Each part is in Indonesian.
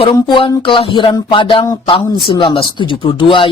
Perempuan kelahiran Padang tahun 1972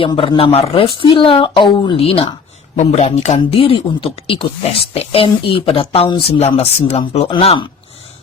yang bernama Revila Aulina memberanikan diri untuk ikut tes TNI pada tahun 1996.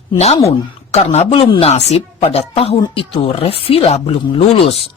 Namun, karena belum nasib, pada tahun itu Revila belum lulus.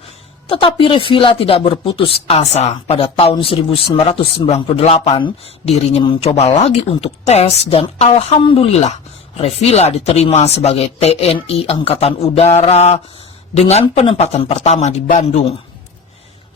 Tetapi Revila tidak berputus asa. Pada tahun 1998, dirinya mencoba lagi untuk tes dan alhamdulillah Revila diterima sebagai TNI Angkatan Udara dengan penempatan pertama di Bandung.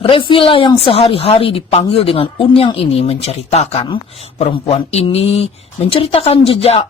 Revila yang sehari-hari dipanggil dengan Unyang ini menceritakan, perempuan ini menceritakan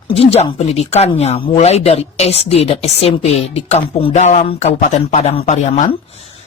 jenjang pendidikannya mulai dari SD dan SMP di Kampung Dalam, Kabupaten Padang Pariaman,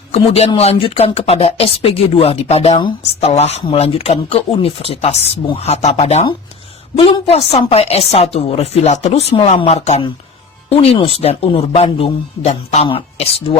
kemudian melanjutkan kepada SPG 2 di Padang, setelah melanjutkan ke Universitas Bung Hatta Padang. Belum puas sampai S1, Revila terus melamarkan Uninus dan Unur Bandung dan tamat S2.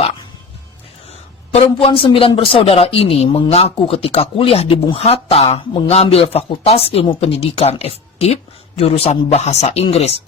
Perempuan 9 bersaudara ini mengaku ketika kuliah di Bung Hatta mengambil Fakultas Ilmu Pendidikan FKIP jurusan Bahasa Inggris.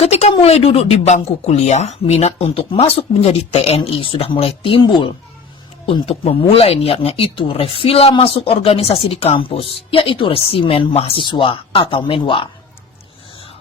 Ketika mulai duduk di bangku kuliah, minat untuk masuk menjadi TNI sudah mulai timbul. Untuk memulai niatnya itu, Revila masuk organisasi di kampus, yaitu Resimen Mahasiswa atau Menwa.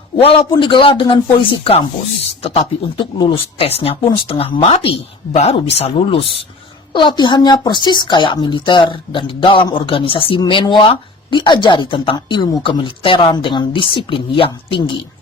Walaupun digelar dengan polisi kampus, tetapi untuk lulus tesnya pun setengah mati, baru bisa lulus. Latihannya persis kayak militer, dan di dalam organisasi Menwa diajari tentang ilmu kemiliteran dengan disiplin yang tinggi.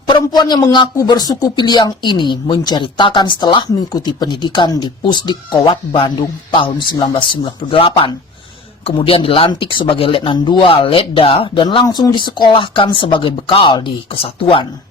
Perempuan yang mengaku bersuku Piliang ini menceritakan setelah mengikuti pendidikan di Pusdik Kowat Bandung tahun 1998. Kemudian dilantik sebagai Letnan 2 Letda dan langsung disekolahkan sebagai bekal di Kesatuan.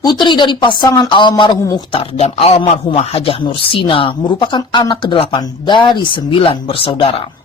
Putri dari pasangan almarhum Mukhtar dan almarhumah Hajah Nursina merupakan anak ke-8 dari 9 bersaudara.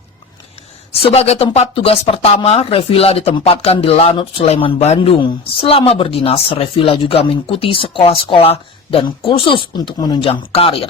Sebagai tempat tugas pertama, Revila ditempatkan di Lanut Sulaiman Bandung. Selama berdinas, Revila juga mengikuti sekolah-sekolah dan kursus untuk menunjang karir.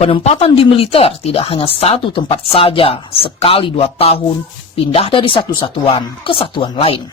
Penempatan di militer tidak hanya satu tempat saja, sekali 2 tahun pindah dari satu satuan ke satuan lain.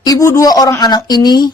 Ibu 2 orang anak ini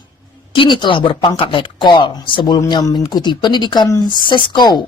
kini telah berpangkat Letkol, sebelumnya mengikuti pendidikan Sesko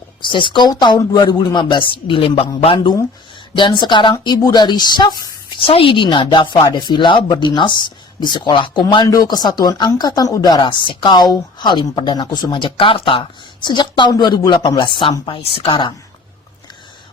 tahun 2015 di Lembang, Bandung, dan sekarang ibu dari Sayyidina Dafa Devila berdinas di Sekolah Komando Kesatuan Angkatan Udara Sekau Halim Perdana Kusuma Jakarta sejak tahun 2018 sampai sekarang.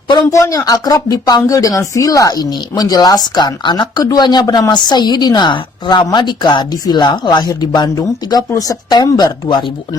Perempuan yang akrab dipanggil dengan Vila ini menjelaskan anak keduanya bernama Sayyidina Ramadika Divila lahir di Bandung 30 September 2006.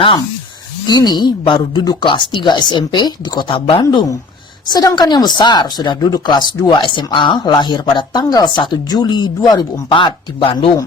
Kini baru duduk kelas 3 SMP di kota Bandung. Sedangkan yang besar sudah duduk kelas 2 SMA, lahir pada tanggal 1 Juli 2004 di Bandung.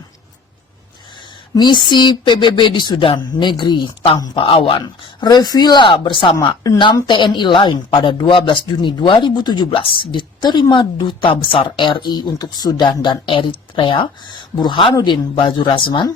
Misi PBB di Sudan, negeri tanpa awan. Revila bersama 6 TNI lain pada 12 Juni 2017 diterima Duta Besar RI untuk Sudan dan Eritrea, Burhanuddin Badruzaman.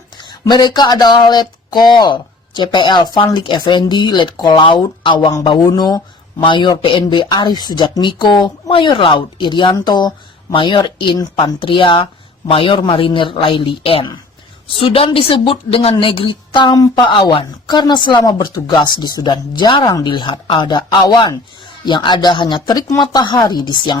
Mereka adalah Letkol CPL Vanlik Effendi, Letkol Laut Awang Bawono, Mayor PNB Arif Sujatmiko, Mayor Laut Irianto, Mayor Infantria, Mayor Marinir Laili N. Sudan disebut dengan negeri tanpa awan karena selama bertugas di Sudan jarang dilihat ada awan. Yang ada hanya terik matahari di siang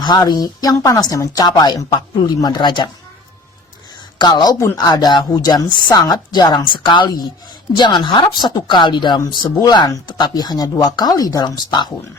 hari yang panasnya mencapai 45 derajat. Kalaupun ada hujan sangat jarang sekali. Jangan harap 1 kali dalam sebulan, tetapi hanya 2 kali dalam setahun.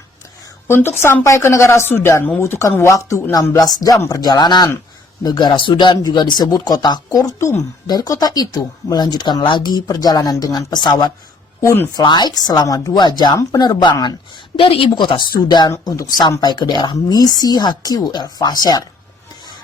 Untuk sampai ke negara Sudan membutuhkan waktu 16 jam perjalanan. Negara Sudan juga disebut kota Khartoum. Dari kota itu melanjutkan lagi perjalanan dengan pesawat Unflight selama 2 jam penerbangan dari ibu kota Sudan untuk sampai ke daerah misi HQ El Fasher.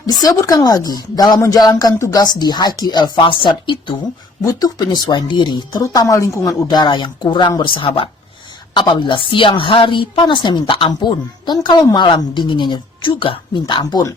Disebutkan lagi, dalam menjalankan tugas di HQ El Fasher itu butuh penyesuaian diri, terutama lingkungan udara yang kurang bersahabat. Apabila siang hari panasnya minta ampun, dan kalau malam dinginnya juga minta ampun.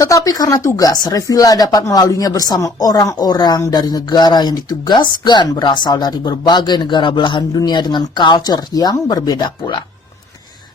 Tetapi karena tugas, Revila dapat melaluinya bersama orang-orang dari negara yang ditugaskan berasal dari berbagai negara belahan dunia dengan culture yang berbeda pula.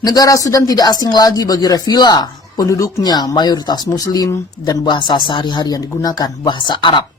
Negara Sudan tidak asing lagi bagi Revila. Penduduknya mayoritas Muslim dan bahasa sehari-hari yang digunakan bahasa Arab.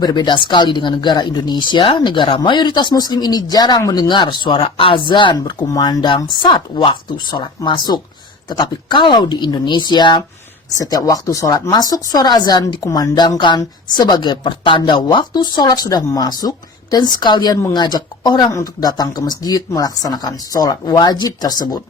Berbeda sekali dengan negara Indonesia, negara mayoritas muslim ini jarang mendengar suara azan berkumandang saat waktu sholat masuk. Tetapi kalau di Indonesia, setiap waktu sholat masuk suara azan dikumandangkan sebagai pertanda waktu sholat sudah masuk dan sekalian mengajak orang untuk datang ke masjid melaksanakan sholat wajib tersebut.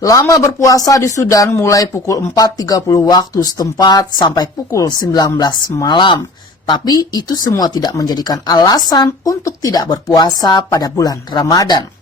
Lama berpuasa di Sudan mulai pukul 4.30 waktu setempat sampai pukul 19 malam. Tapi itu semua tidak menjadikan alasan untuk tidak berpuasa pada bulan Ramadan.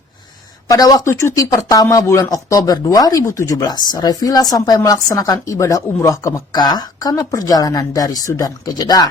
Pada waktu cuti pertama bulan Oktober 2017, Revilla sampai melaksanakan ibadah umroh ke Mekah karena perjalanan dari Sudan ke Jeddah.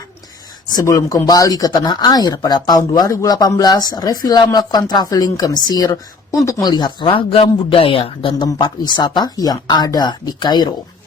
Sebelum kembali ke tanah air pada tahun 2018, Revilla melakukan traveling ke Mesir untuk melihat ragam budaya dan tempat wisata yang ada di Kairo.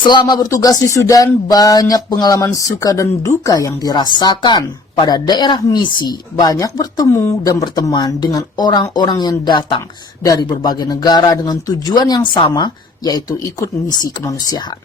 Selama bertugas di Sudan, banyak pengalaman suka dan duka yang dirasakan. Pada daerah misi, banyak bertemu dan berteman dengan orang-orang yang datang dari berbagai negara dengan tujuan yang sama, yaitu ikut misi kemanusiaan.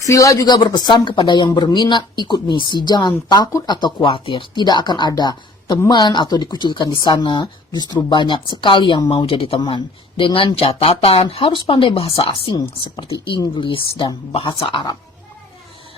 Villa juga berpesan kepada yang berminat ikut misi, jangan takut atau khawatir, tidak akan ada teman atau dikucilkan di sana, justru banyak sekali yang mau jadi teman. Dengan catatan harus pandai bahasa asing seperti Inggris dan bahasa Arab.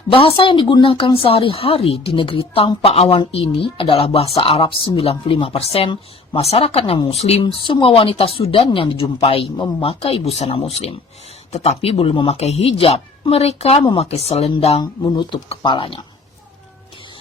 Bahasa yang digunakan sehari-hari di negeri tanpa awan ini adalah bahasa Arab 95%, masyarakatnya muslim, semua wanita Sudan yang dijumpai memakai busana muslim. Tetapi belum memakai hijab, mereka memakai selendang menutup kepalanya.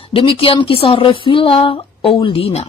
Demikian kisah Revilla Oulina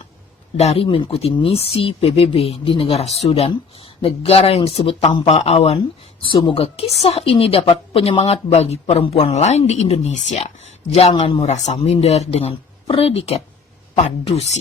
dari mengikuti misi PBB di negara Sudan, negara yang disebut tanpa awan. Semoga kisah ini dapat penyemangat bagi perempuan lain di Indonesia. Jangan merasa minder dengan predikat padusi.